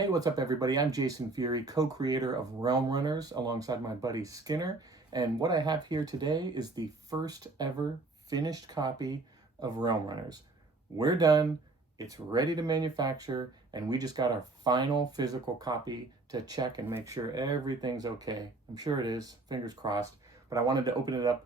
Hey, what's up everybody? I'm Jason Furie, co-creator of Realm Runners alongside my buddy Skinner. And what I have here today is the first ever finished copy of Realm Runners. We're done, it's ready to manufacture, and we just got our final physical copy to check and make sure everything's okay. I'm sure it is, fingers crossed. But I wanted to open it up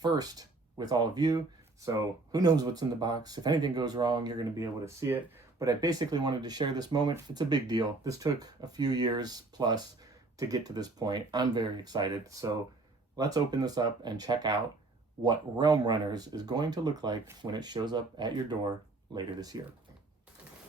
first with all of you. So who knows what's in the box. If anything goes wrong, you're gonna be able to see it. But I basically wanted to share this moment. It's a big deal. This took a few years plus to get to this point. I'm very excited. So let's open this up and check out what Realm Runners is going to look like when it shows up at your door later this year.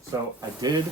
So I did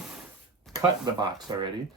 cut the box already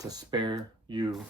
to spare you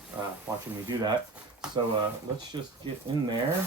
watching me do that. So let's just get in there.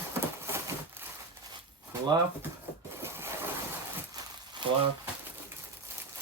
Fluff. Fluff.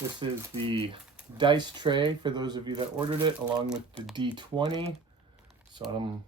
This is the dice tray for those of you that ordered it, along with the D20. So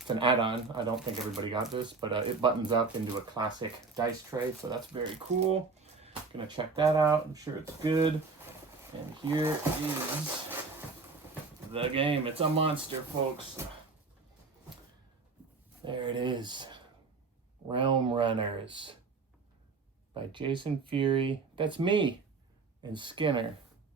it's an add-on. I don't think everybody got this, but it buttons up into a classic dice tray, so that's very cool. Gonna check that out. I'm sure it's good. And here is the game. It's a monster, folks. There it is. Realm Runners by Jason Furie. That's me. And Skinner.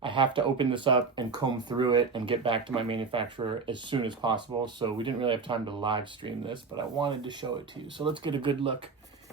I have to open this up and comb through it and get back to my manufacturer as soon as possible, so we didn't really have time to live stream this, but I wanted to show it to you. So let's get a good look.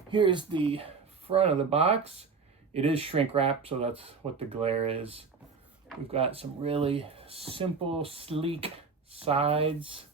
Here's the front of the box. It is shrink wrap, so that's what the glare is. We've got some really simple, sleek sides.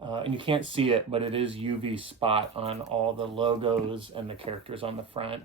And you can't see it, but it is UV spot on all the logos and the characters on the front.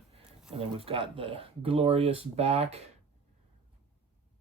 And then we've got the glorious back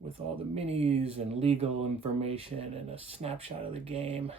with all the minis and legal information and a snapshot of the game.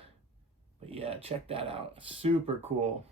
But yeah, check that out. Super cool.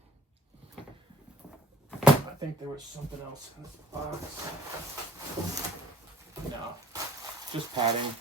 I think there was something else in this box. No, just padding.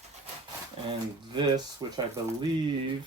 And this, which I believe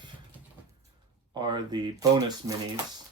are the bonus minis.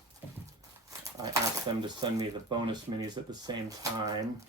I asked them to send me the bonus minis at the same time.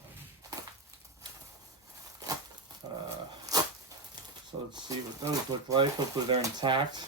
So let's see what those look like. Hopefully they're intact.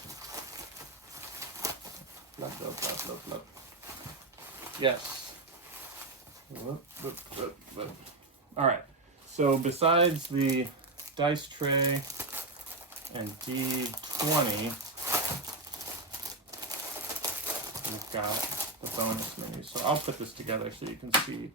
Blah, blah, blah, blah, blah. Yes. Whoop, whoop, whoop, whoop. All right. So besides the dice tray and D20, we've got the bonus minis. So I'll put this together so you can see.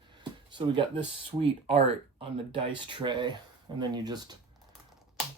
So we got this sweet art on the dice tray, and then you just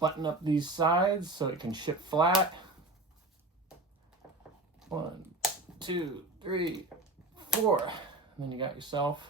button up these sides so it can ship flat. 1, 2, 3, 4. And then you got yourself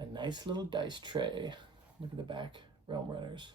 a nice little dice tray. Look at the back, Realm Runners.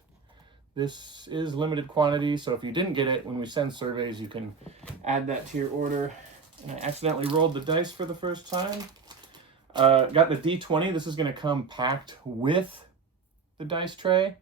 This is limited quantity, so if you didn't get it, when we send surveys, you can add that to your order. And I accidentally rolled the dice for the first time. Got the D20. This is going to come packed with the dice tray.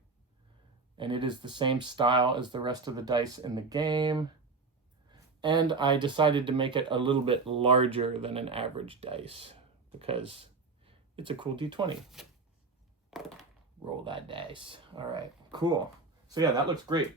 And it is the same style as the rest of the dice in the game. And I decided to make it a little bit larger than an average dice because it's a cool D20. Roll that dice. All right, cool. So yeah, that looks great.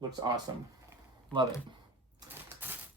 Looks awesome. Love it.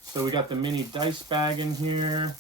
So we got the mini dice bag in here.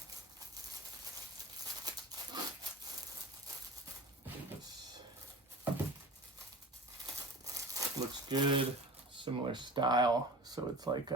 This looks good. Similar style. So it's like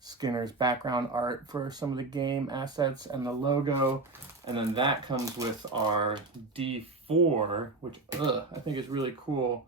Skinner's background art for some of the game assets and the logo. And then that comes with our D4, which I think is really cool.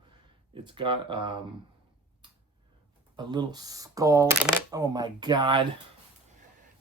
It's got a little skull in it. Oh my god.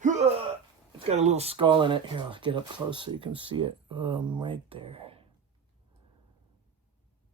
It's got a little skull in it. Here, I'll get up close so you can see it. Right there.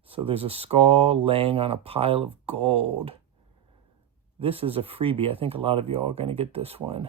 So there's a skull laying on a pile of gold. This is a freebie. I think a lot of you all are going to get this one.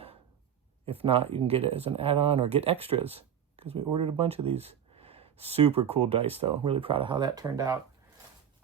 If not, you can get it as an add-on or get extras because we ordered a bunch of these. Super cool dice though. Really proud of how that turned out.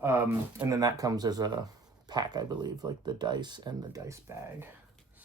And then that comes as a pack, I believe, like the dice and the dice bag.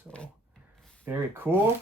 So very cool.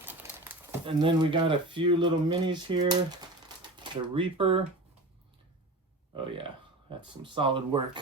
And then we got a few little minis here. The Reaper. Oh yeah, That's some solid work.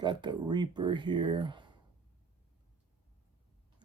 Got the Reaper here.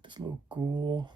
This little ghoul.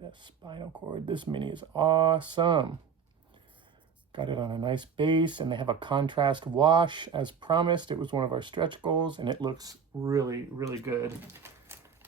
That spinal cord. This mini is awesome. Got it on a nice base, and they have a contrast wash as promised. It was one of our stretch goals, and it looks really, really good.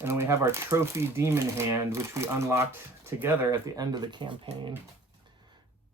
And then we have our trophy demon hand, which we unlocked together at the end of the campaign.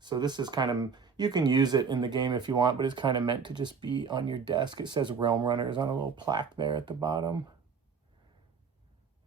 So this is kind of, you can use it in the game if you want, but it's kind of meant to just be on your desk. It says Realm Runners on a little plaque there at the bottom.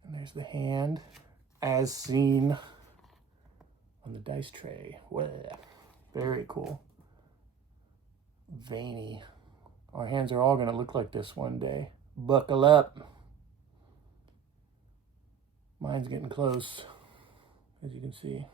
And there's the hand as seen on the dice tray. Whoa. Very cool. Veiny. Our hands are all going to look like this one day. Buckle up. Mine's getting close, as you can see.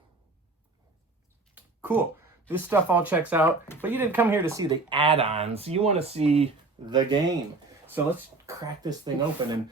Cool. This stuff all checks out, but you didn't come here to see the add-ons. You want to see the game. So let's crack this thing open, and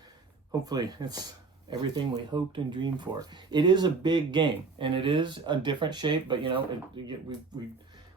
hopefully it's everything we hoped and dreamed for. It is a big game, and it is a different shape, but you know, we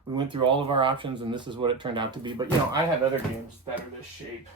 went through all of our options, and this is what it turned out to be. But you know, I have other games that are this shape.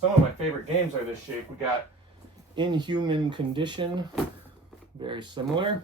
Some of my favorite games are this shape. We got Inhuman Condition, very similar.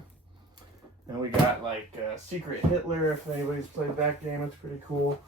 And we got like Secret Hitler, if anybody's played that game, it's pretty cool.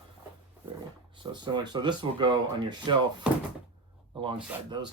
So similar. So this will go on your shelf alongside those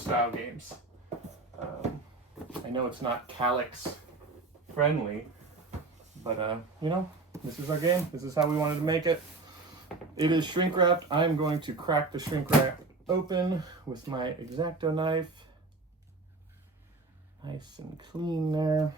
style games. I know it's not Calyx friendly, but you know, this is our game. This is how we wanted to make it. It is shrink wrapped. I'm going to crack the shrink wrap open with my X-Acto knife. Nice and clean there.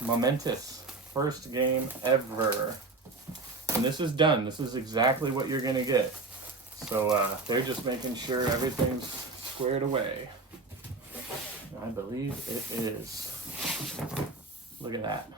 Momentous. First game ever. And this is done. This is exactly what you're going to get. So they're just making sure everything's squared away. I believe it is. Look at that.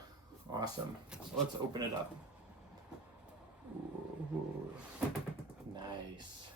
Awesome. So let's open it up. Ooh, nice.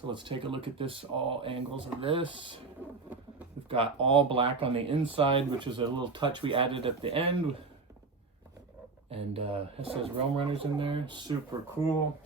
So let's take a look at this, all angles of this. We've got all black on the inside, which is a little touch we added at the end. And it says Realm Runners in there. Super cool.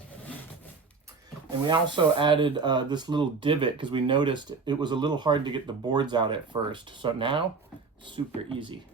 And we also added this little divot because we noticed it was a little hard to get the boards out at first. So now, super easy.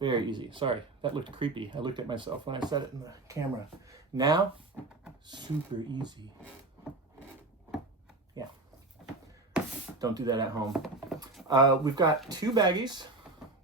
Very easy. Sorry, that looked creepy. I looked at myself when I said it in the camera. Now, super easy. Yeah. Don't do that at home. We've got 2 baggies.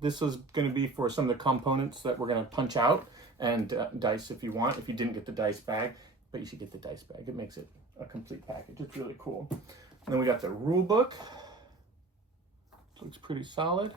This is going to be for some of the components that we're going to punch out, and dice if you want, if you didn't get the dice bag, but you should get the dice bag. It makes it a complete package. It's really cool. And then we got the rule book. Looks pretty solid.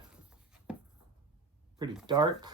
Pretty dark.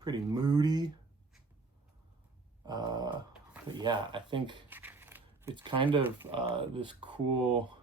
Pretty moody. But yeah, I think it's kind of this cool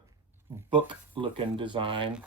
book looking design.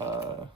And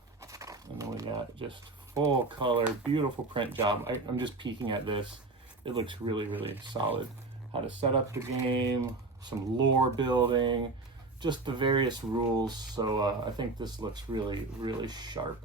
then we got just full color, beautiful print job. I'm just peeking at this. It looks really, really solid. How to set up the game, some lore building, just the various rules. So I think this looks really, really sharp.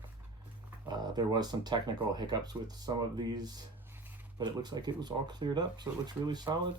There was some technical hiccups with some of these, but it looks like it was all cleared up, so it looks really solid.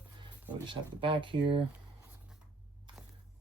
And we just have the back here.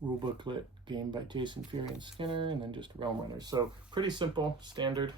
Rule booklet, game by Jason Furie and Skinner, and then just Realm Runners. So pretty simple, standard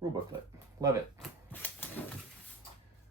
rule booklet. Love it.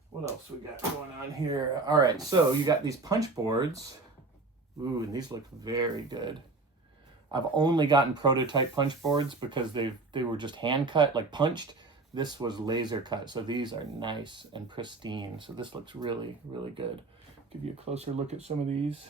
What else we got going on here? All right, so you got these punch boards. Ooh, and these look very good. I've only gotten prototype punch boards because they were just hand cut, like punched. This was laser cut, so these are nice and pristine. So this looks really, really good. Give you a closer look at some of these.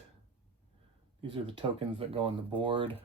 These are the tokens that go on the board.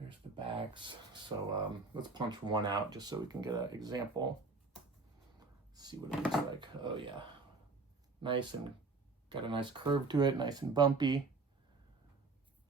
There's the backs. So let's punch one out just so we can get an example. See what it looks like. Oh yeah, nice, and got a nice curve to it, nice and bumpy.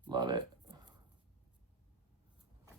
Love it.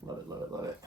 Love it, love it, love it.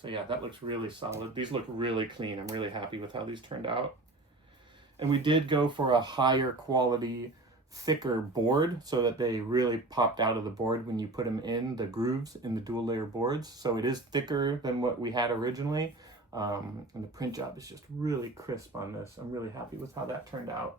So yeah, that looks really solid. These look really clean. I'm really happy with how these turned out. And we did go for a higher quality, thicker board so that they really popped out of the board when you put them in the grooves in the dual layer boards. So it is thicker than what we had originally. And the print job is just really crisp on this. I'm really happy with how that turned out.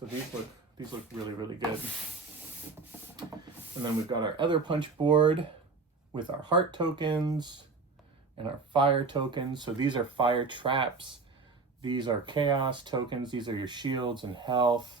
So these look really, really good. And then we've got our other punch board with our heart tokens and our fire tokens. So these are fire traps. These are chaos tokens. These are your shields and health.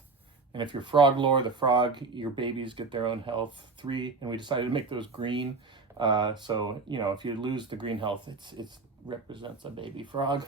And if you're frog lore, the frog, your babies get their own health 3. And we decided to make those green. So, you know, if you lose the green health, it represents a baby frog.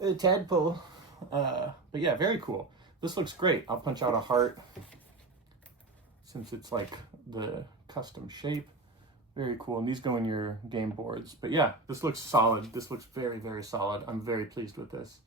A tadpole. But yeah, very cool. This looks great. I'll punch out a heart since it's like the custom shape. Very cool. And these go in your game boards. But yeah, this looks solid. This looks very, very solid. I'm very pleased with this.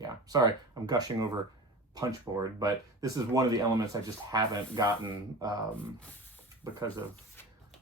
Yeah, sorry, I'm gushing over punch board, but this is one of the elements I just haven't gotten because of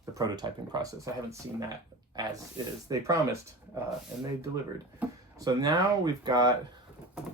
the prototyping process. I haven't seen that as is. They promised and they delivered. So now we've got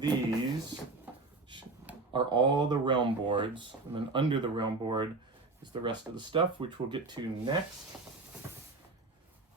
these are all the realm boards, and then under the realm board is the rest of the stuff, which we'll get to next.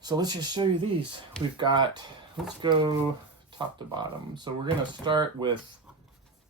So let's just show you these. We've got, let's go top to bottom. So we're gonna start with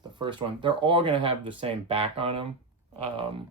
the first one. They're all gonna have the same back on them.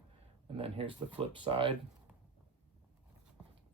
And then here's the flip side.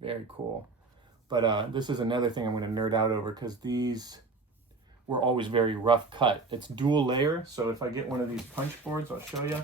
Very cool. But this is another thing I'm gonna nerd out over because these were always very rough cut. It's dual layer, so if I get one of these punch boards, I'll show you.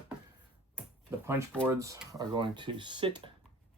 The punch boards are going to sit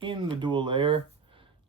in the dual layer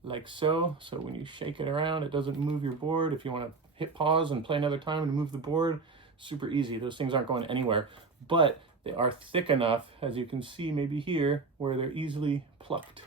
like so. So when you shake it around, it doesn't move your board. If you want to hit pause and play another time and move the board, super easy. Those things aren't going anywhere, but they are thick enough, as you can see maybe here, where they're easily plucked.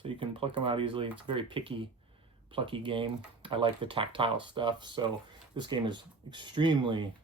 So you can pluck them out easily. It's a very picky, plucky game. I like the tactile stuff, so this game is extremely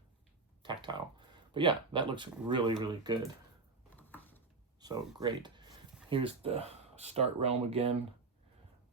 tactile. But yeah, that looks really, really good. So great. Here's the start realm again.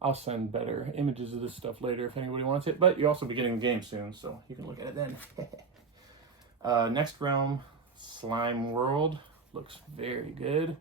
I'll send better images of this stuff later if anybody wants it, but you'll also be getting the game soon, so you can look at it then. Next realm, Slime World. Looks very good.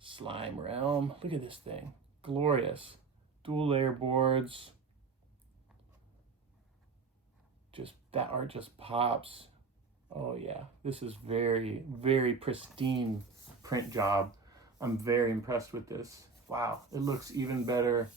Slime Realm. Look at this thing. Glorious. Dual layer boards. Just, that art just pops. Oh yeah, this is very, very pristine print job. I'm very impressed with this. Wow, it looks even better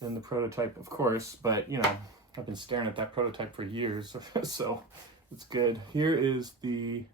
than the prototype, of course, but you know, I've been staring at that prototype for years, so it's good. Here is the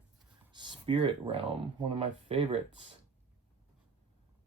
Spirit Realm, one of my favorites.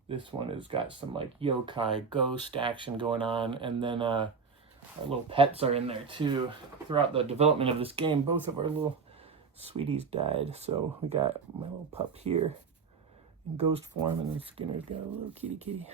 This one has got some like yokai ghost action going on, and then our little pets are in there too. Throughout the development of this game, both of our little sweeties died, so we got my little pup here in ghost form, and then Skinner's got a little kitty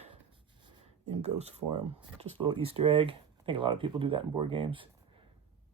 in ghost form. Just a little Easter egg. I think a lot of people do that in board games.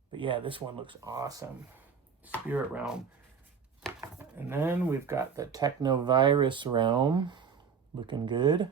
But yeah, this one looks awesome. Spirit Realm. And then we've got the Technovirus Realm. Looking good.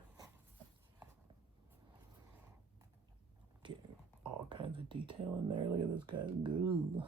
Getting all kinds of detail in there. Look at this guy. Ooh.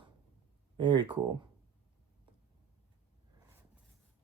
Very cool.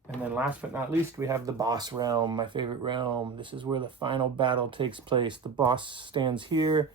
And then last but not least, we have the Boss Realm, my favorite realm. This is where the final battle takes place. The boss stands here.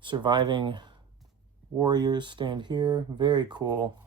Surviving warriors stand here. Very cool.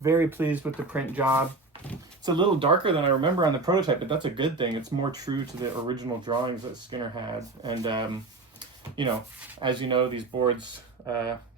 Very pleased with the print job. It's a little darker than I remember on the prototype, but that's a good thing. It's more true to the original drawings that Skinner had. And, you know, as you know, these boards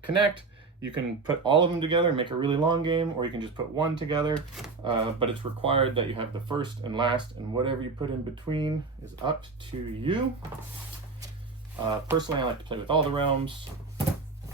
connect. You can put all of them together and make a really long game, or you can just put one together. But it's required that you have the first and last, and whatever you put in between is up to you. Personally, I like to play with all the realms,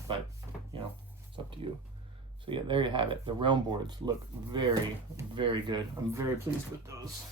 but, you know, it's up to you. So yeah, there you have it. The realm boards look very, very good. I'm very pleased with those.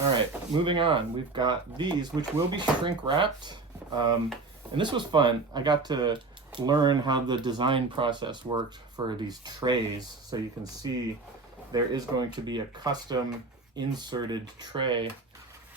All right, moving on. We've got these, which will be shrink wrapped. And this was fun. I got to learn how the design process worked for these trays. So you can see there is going to be a custom inserted tray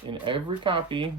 in every copy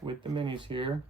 with the minis here.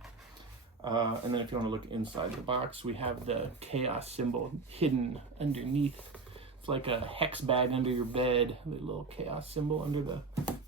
And then if you want to look inside the box, we have the chaos symbol hidden underneath. It's like a hex bag under your bed, the little chaos symbol under the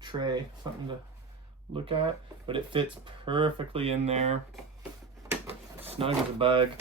tray, something to look at. But it fits perfectly in there, snug as a bug.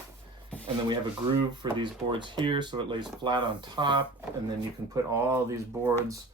And then we have a groove for these boards here so it lays flat on top, and then you can put all these boards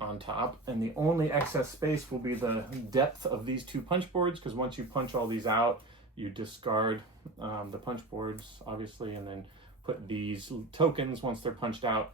on top, and the only excess space will be the depth of these two punch boards, because once you punch all these out, you discard the punch boards, obviously, and then put these tokens, once they're punched out,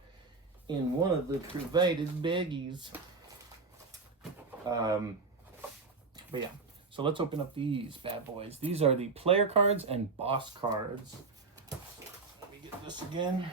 in one of the provided baggies. But yeah, so let's open up these bad boys. These are the player cards and boss cards. Let me get this again.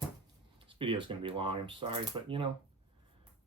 This video is going to be long, I'm sorry, but you know,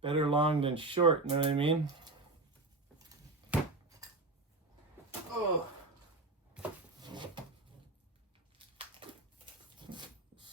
better long than short, you know what I mean? Oh.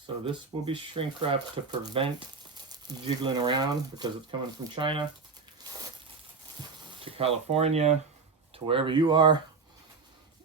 So this will be shrink wrapped to prevent jiggling around, because it's coming from China to California to wherever you are.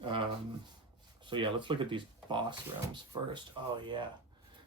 So yeah, let's look at these boss realms first. Oh yeah,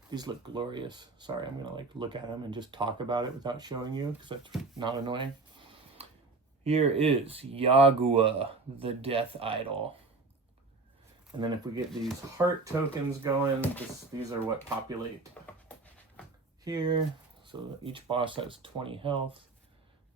these look glorious. Sorry, I'm gonna like look at them and just talk about it without showing you, because that's not annoying. Here is Yagua, the Death Idol. And then if we get these heart tokens going, these are what populate here. So each boss has 20 health.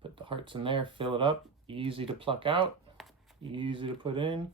Put the hearts in there, fill it up. Easy to pluck out, easy to put in.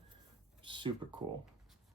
Super cool.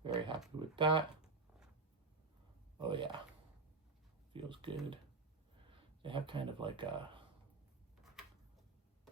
Very happy with that. Oh yeah, feels good. They have kind of like a,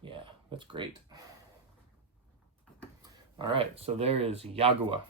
yeah, that's great. All right, so there is Yagua.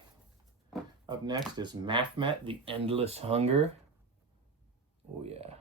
Up next is Mafmet, the Endless Hunger. Oh yeah.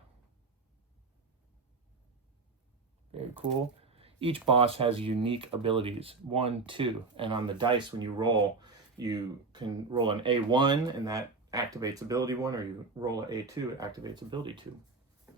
Very cool. Each boss has unique abilities, 1, 2, and on the dice when you roll, you can roll an A1 and that activates ability 1, or you roll an A2, it activates ability 2.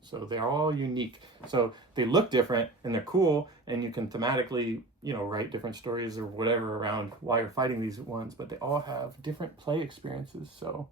So they're all unique. So they look different and they're cool, and you can thematically, you know, write different stories or whatever around why you're fighting these ones, but they all have different play experiences, so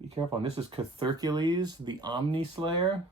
be careful. And this is Cthulhu's, the Omni Slayer.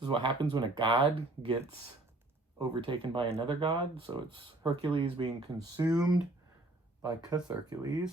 This is what happens when a god gets overtaken by another god. So it's Hercules being consumed by Cthulhu.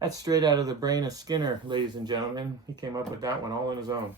That's straight out of the brain of Skinner, ladies and gentlemen. He came up with that one all on his own.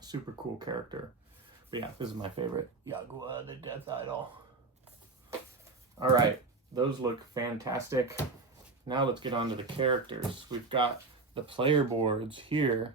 Super cool character. But yeah, this is my favorite. Yagua, the Death Idol. All right, those look fantastic. Now let's get on to the characters. We've got the player boards here,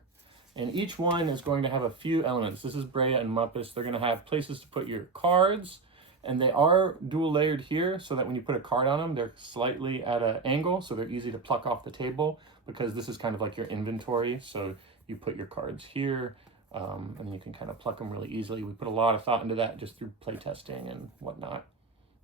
and each one is going to have a few elements. This is Brea and Muppus. They're going to have places to put your cards, and they are dual layered here so that when you put a card on them, they're slightly at an angle, so they're easy to pluck off the table, because this is kind of like your inventory. So you put your cards here, and you can kind of pluck them really easily. We put a lot of thought into that just through play testing and whatnot.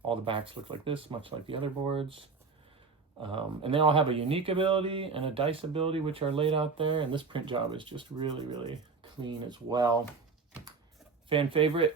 All the backs look like this, much like the other boards. And they all have a unique ability and a dice ability, which are laid out there. And this print job is just really, really clean as well. Fan favorite,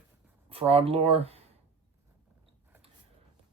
frog lore.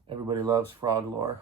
Everybody loves frog lore.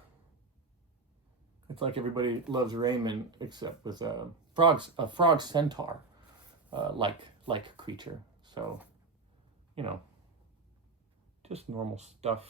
It's like everybody loves Raymond, except with a frog centaur, like creature. So, you know, just normal stuff.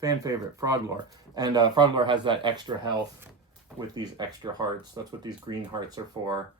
Fan favorite, frog lore. And frog lore has that extra health with these extra hearts. That's what these green hearts are for.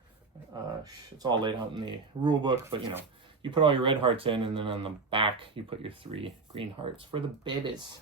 It's all laid out in the rule book, but you know, you put all your red hearts in, and then on the back you put your 3 green hearts for the babies.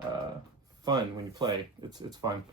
Fun when you play. It's fun.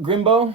Grimbo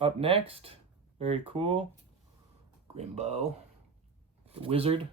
up next. Very cool. Grimbo, the wizard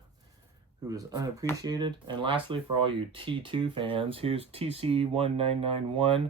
who is unappreciated. And lastly, for all you T2 fans, here's TC1991,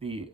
the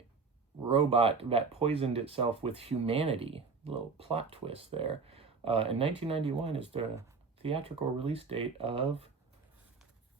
robot that poisoned itself with humanity. A little plot twist there. And 1991 is the theatrical release date of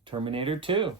Terminator 2.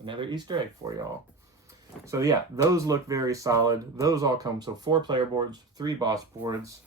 Another Easter egg for y'all. So yeah, those look very solid. Those all come, so 4 player boards, 3 boss boards.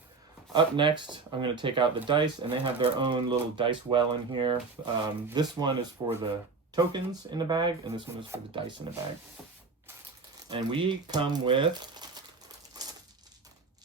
Up next, I'm going to take out the dice, and they have their own little dice well in here. This one is for the tokens in the bag, and this one is for the dice in the bag. And we come with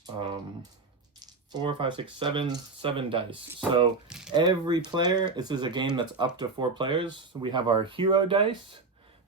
4, 5, 6, 7 dice. So every player, this is a game that's up to 4 players. So we have our hero dice,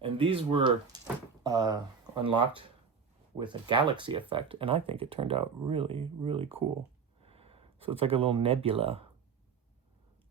and these were unlocked with a galaxy effect, and I think it turned out really, really cool. So it's like a little nebula,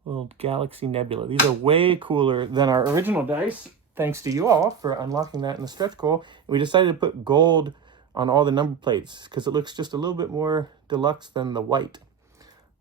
a little galaxy nebula. These are way cooler than our original dice, thanks to you all for unlocking that in the stretch goal. We decided to put gold on all the number plates because it looks just a little bit more deluxe than the white.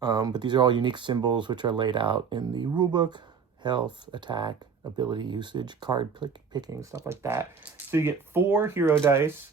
But these are all unique symbols which are laid out in the rulebook: health, attack, ability usage, card picking, stuff like that. So you get 4 hero dice,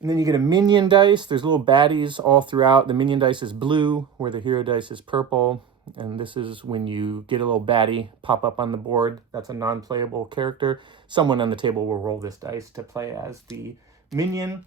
and then you get a minion dice. There's little baddies all throughout. The minion dice is blue, where the hero dice is purple. And this is when you get a little baddie pop up on the board. That's a non-playable character. Someone on the table will roll this dice to play as the minion.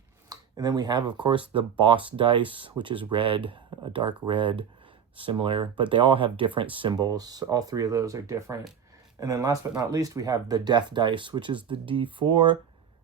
And then we have, of course, the boss dice, which is red, a dark red, similar, but they all have different symbols. All 3 of those are different. And then last but not least, we have the death dice, which is the D4.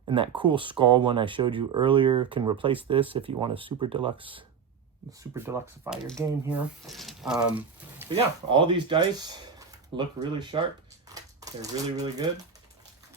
And that cool skull one I showed you earlier can replace this if you want to super deluxify your game here. But yeah, all these dice look really sharp. They're really, really good.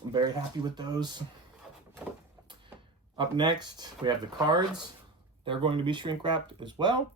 I'm very happy with those. Up next, we have the cards. They're going to be shrink wrapped as well.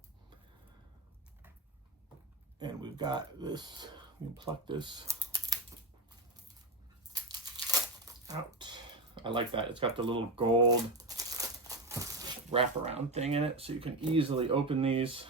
And we've got this, let me pluck this out. I like that. It's got the little gold wraparound thing in it, so you can easily open these.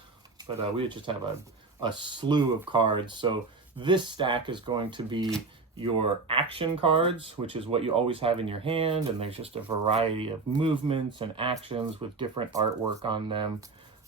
But we just have a slew of cards. So this stack is going to be your action cards, which is what you always have in your hand, and there's just a variety of movements and actions with different artwork on them.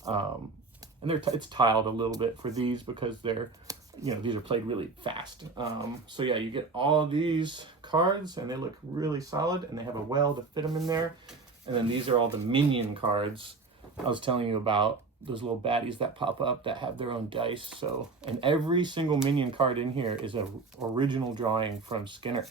And it's tiled a little bit for these because they're, these are played really fast. So yeah, you get all of these cards and they look really solid, and they have a well to fit them in there. And then these are all the minion cards I was telling you about, those little baddies that pop up that have their own dice. So, and every single minion card in here is a original drawing from Skinner.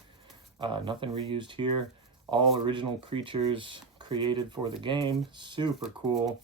Nothing reused here. All original creatures created for the game. Super cool.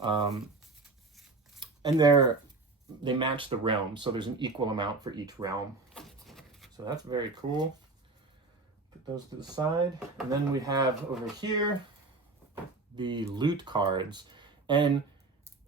And they match the realm, so there's an equal amount for each realm. So that's very cool. Put those to the side. And then we have over here the loot cards. And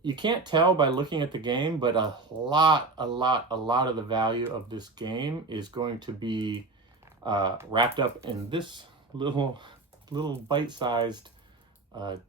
you can't tell by looking at the game, but a lot of the value of this game is going to be wrapped up in this little bite-sized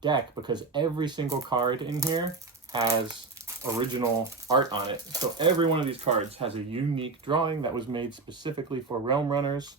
deck, because every single card in here has original art on it. So every one of these cards has a unique drawing that was made specifically for Realm Runners,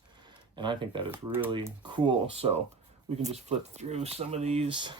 and I think that is really cool. So we can just flip through some of these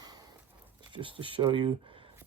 just to show you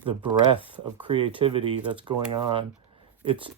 the breadth of creativity that's going on. It's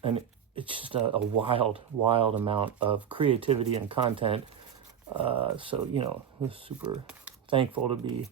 just a wild amount of creativity and content. So, we're super thankful to be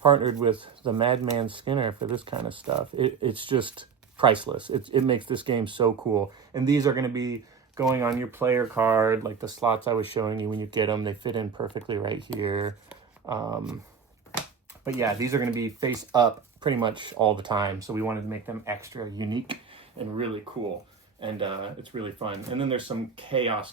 partnered with the Madman Skinner for this kind of stuff. It's just priceless. It makes this game so cool. And these are going to be going on your player card, like the slots I was showing you when you get them. They fit in perfectly right here. But yeah, these are going to be face up pretty much all the time. So we wanted to make them extra unique and really cool. And it's really fun. And then there's some chaos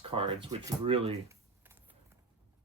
cards, which really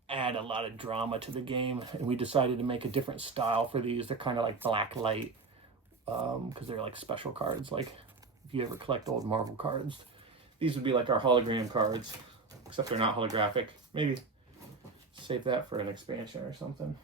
add a lot of drama to the game. And we decided to make a different style for these. They're kind of like black light, because they're like special cards. Like if you ever collect old Marvel cards, these would be like our hologram cards, except they're not holographic. Maybe save that for an expansion or something.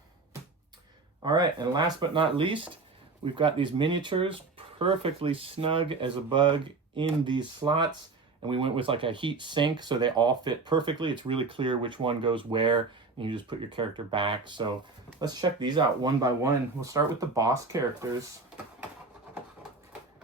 All right, and last but not least, we've got these miniatures perfectly snug as a bug in these slots. And we went with like a heat sink, so they all fit perfectly. It's really clear which one goes where, and you just put your character back. So let's check these out one by one. We'll start with the boss characters.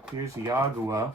Here's Yagua.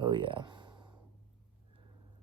Oh yeah.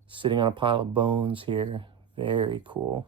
Sitting on a pile of bones here. Very cool.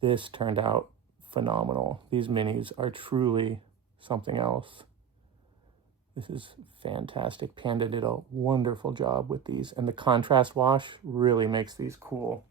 This turned out phenomenal. These minis are truly something else. This is fantastic. Panda did a wonderful job with these, and the contrast wash really makes these cool.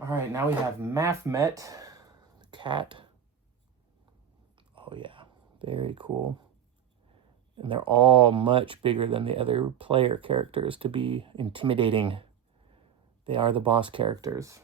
All right, now we have Mafmet, the cat. Oh yeah, very cool. And they're all much bigger than the other player characters to be intimidating. They are the boss characters.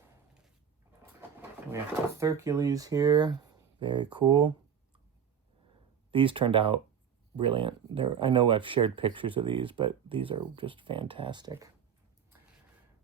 We have the Hercules here. Very cool. These turned out brilliant. I know I've shared pictures of these, but these are just fantastic.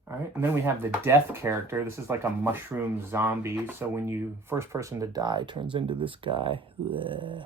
All right, and then we have the death character. This is like a mushroom zombie. So when you, first person to die turns into this guy. And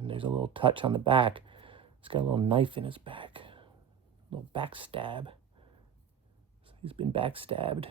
there's a little touch on the back. He's got a little knife in his back. A little backstab. He's been backstabbed.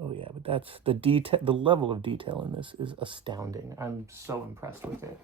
Oh yeah, but that's the detail. The level of detail in this is astounding. I'm so impressed with it.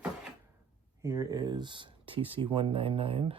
Here is TC1991.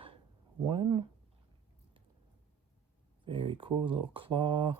Very cool little claw.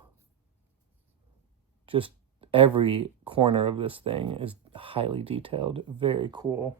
Just every corner of this thing is highly detailed. Very cool.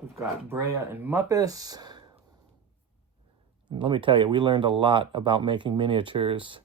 We've got Brea and Muppis. And let me tell you, we learned a lot about making miniatures.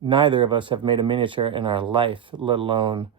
Neither of us have made a miniature in our life, let alone,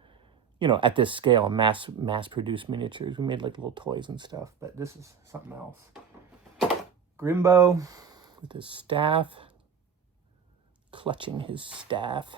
you know, at this scale, mass-produced miniatures. We made like little toys and stuff, but this is something else. Grimbo with his staff, clutching his staff.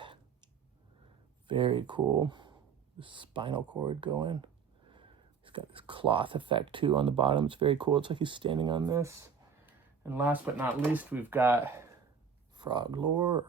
Very cool. The spinal cord going. He's got this cloth effect too on the bottom. It's very cool. It's like he's standing on this. And last but not least, we've got Frog Lore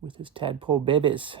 with his tadpole babies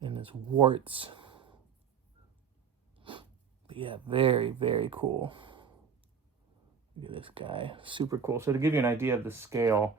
and his warts. But yeah, very, very cool. Look at this guy, super cool. So to give you an idea of the scale,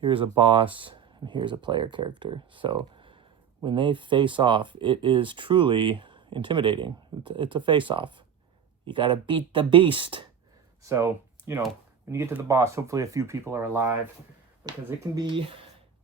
here's a boss and here's a player character. So when they face off, it is truly intimidating. It's a face off. You gotta beat the beast. So, you know, when you get to the boss, hopefully a few people are alive because it can be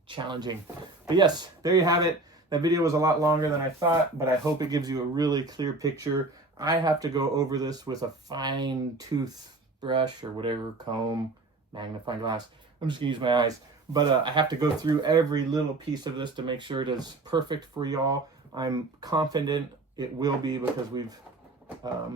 challenging. But yes, there you have it. That video was a lot longer than I thought, but I hope it gives you a really clear picture. I have to go over this with a fine toothbrush or whatever, comb, magnifying glass. I'm just gonna use my eyes. But I have to go through every little piece of this to make sure it is perfect for y'all. I'm confident it will be because we've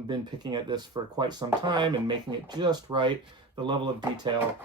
been picking at this for quite some time and making it just right. The level of detail,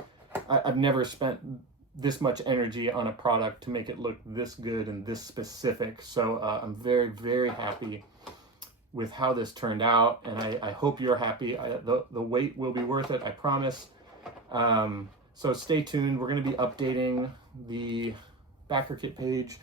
I've never spent this much energy on a product to make it look this good and this specific. So I'm very, very happy with how this turned out, and I hope you're happy. The wait will be worth it, I promise. So stay tuned. We're going to be updating the backer kit page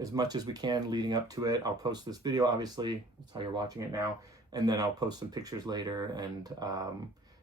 as much as we can leading up to it. I'll post this video, obviously. That's how you're watching it now. And then I'll post some pictures later and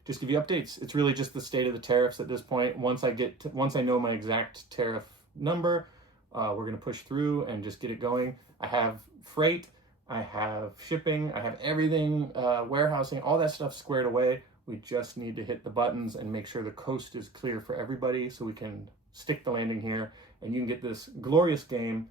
just give you updates. It's really just the state of the tariffs at this point. Once I know my exact tariff number, we're going to push through and just get it going. I have freight, I have shipping, I have everything, warehousing, all that stuff squared away. We just need to hit the buttons and make sure the coast is clear for everybody so we can stick the landing here and you can get this glorious game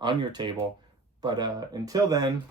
on your table. But until then,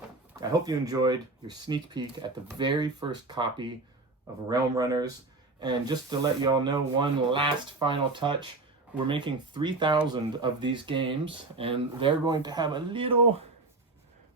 I hope you enjoyed your sneak peek at the very first copy of Realm Runners. And just to let you all know, one last final touch, we're making 3,000 of these games and they're going to have a little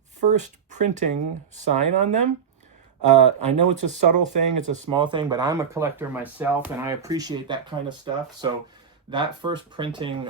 first printing sign on them. I know it's a subtle thing, it's a small thing, but I'm a collector myself and I appreciate that kind of stuff. So that first printing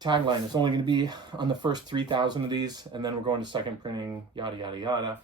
tagline is only going to be on the first 3,000 of these, and then we're going to second printing, yada, yada, yada.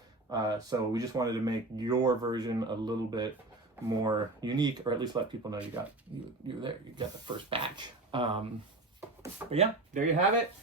So we just wanted to make your version a little bit more unique, or at least let people know you're there, you got the first batch. But yeah, there you have it.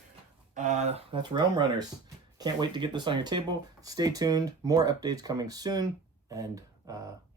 That's Realm Runners. Can't wait to get this on your table. Stay tuned. More updates coming soon. And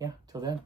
yeah, till then.